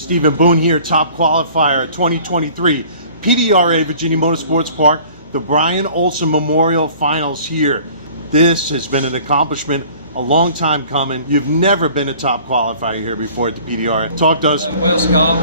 Stephen Boone here, top qualifier 2023 PDRA Virginia Motorsports Park, the Brian Olson Memorial Finals here. This has been an accomplishment, a long time coming. You've never been a top qualifier here before at the PDRA. Talk to us. Well, Scott,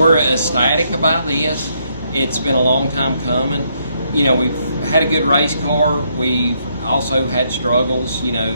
we're ecstatic about this. It's been a long time coming. You know, we've had a good race car. We've also had struggles, you know,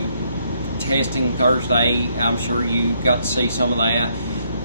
testing Thursday. I'm sure you got to see some of that.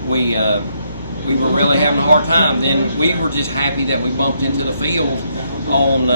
We were really having a hard time. Then we were just happy that we bumped into the field on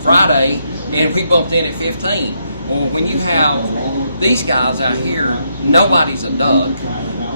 Friday, and we bumped in at 15. Well, when you have these guys out here, nobody's a duck.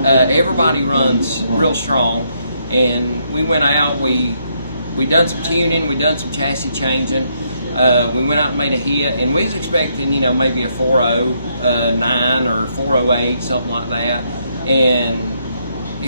Everybody runs real strong, and we went out. We done some tuning. We done some chassis changing. We went out and made a hit, and we was expecting, you know, maybe a 409 or 408, something like that, and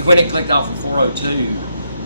when it clicked off at 402,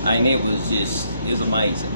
I mean, it was amazing.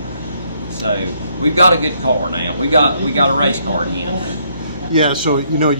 So we've got a good car now. We got a race car again. Yeah. So you know,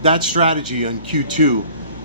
that strategy on Q2,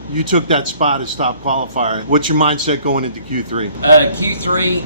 you took that spot as top qualifier. What's your mindset going into Q3? Q3,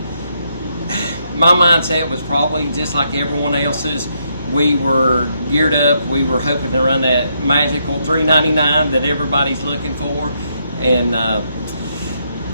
my mindset was probably just like everyone else's. We were geared up. We were hoping to run that magical 399 that everybody's looking for, and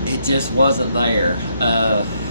it just wasn't there.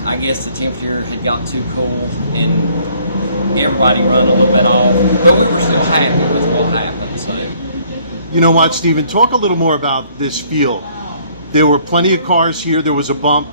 I guess the temperature had got too cool, and everybody run a little bit off. But we were still happy with what happened. So, you know what, Stephen? Talk a little more about this field. There were plenty of cars here. There was a bump,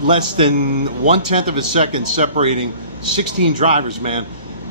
less than 1/10 of a second separating 16 drivers, man.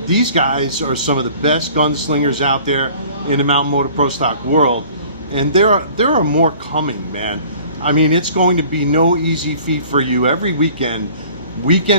These guys are some of the best gunslingers out there in the mountain motor pro stock world, and there are more coming, man. I mean, it's going to be no easy feat for you every weekend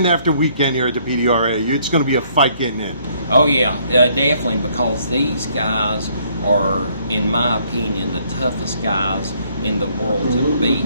after weekend here at the PDRA. It's going to be a fight getting in. Oh yeah, definitely, because these guys are, in my opinion, the toughest guys in the world to beat.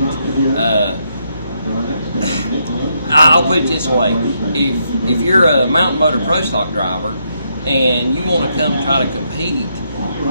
I'll put it this way: if you're a mountain motor pro stock driver and you want to come try to compete,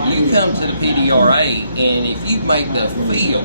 you come to the PDRA, and if you make the field,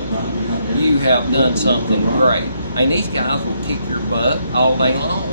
you have done something great. I mean, these guys will kick your butt all day long.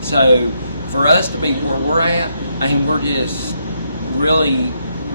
So for us to be where we're at, I mean, we're just really,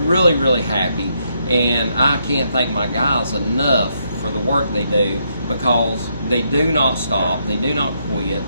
really, really happy. And I can't thank my guys enough for the work they do, because they do not stop, they do not quit,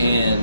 and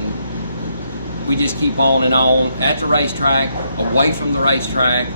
we just keep on and on at the racetrack, away from the racetrack.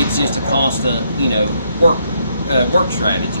It's just a constant, you know, work strategy.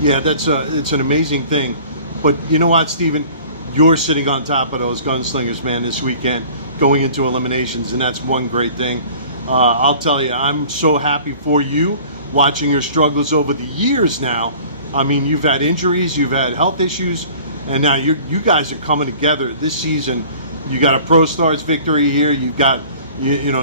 Yeah, it's an amazing thing. But you know what, Stephen? You're sitting on top of those gunslingers, man, this weekend, going into eliminations, and that's one great thing. I'll tell you, I'm so happy for you, watching your struggles over the years now. I mean, you've had injuries, you've had health issues, and now you guys are coming together this season. You got a Pro Stars victory here. You've got you know,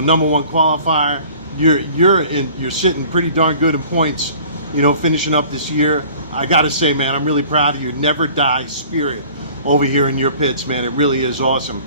#1 qualifier. You're sitting pretty darn good in points, you know, finishing up this year. I gotta say, man, I'm really proud of your never die spirit over here in your pits, man. It really is awesome.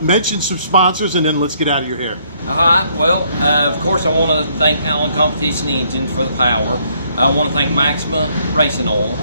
Mention some sponsors, and then let's get out of your hair. All right. Well, of course, I want to thank Allen Competition Engine for the power. I want to thank Maxima Racing Oil,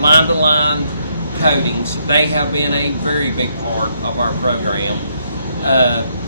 Line to Line Coatings. They have been a very big part of our program.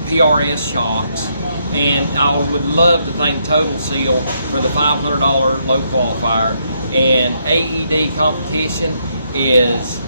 PRS Shocks. And I would love to thank Total Seal for the $500 low qualifier. And AED Competition is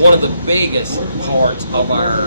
one of the biggest parts of our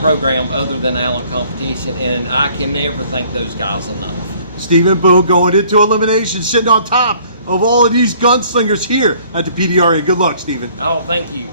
program, other than Allen Competition, and I can never thank those guys enough. Stephen Boone going into elimination, sitting on top of all of these gunslingers here at the PDRA. Good luck, Stephen. Oh, thank you.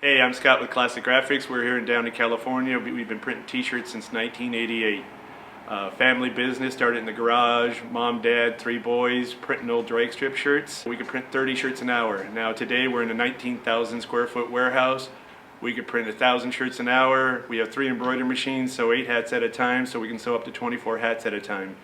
Hey, I'm Scott with Classic Graphics. We're here in Downey, California. We've been printing t-shirts since 1988. Family business, started in the garage. Mom, dad, 3 boys, printing old drag strip shirts. We could print 30 shirts an hour. Now today we're in a 19,000 square foot warehouse. We could print 1,000 shirts an hour. We have 3 embroidery machines, so 8 hats at a time, so we can sew up to 24 hats at a time.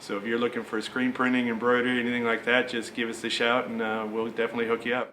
So if you're looking for screen printing, embroidery, anything like that, just give us a shout, and we'll definitely hook you up.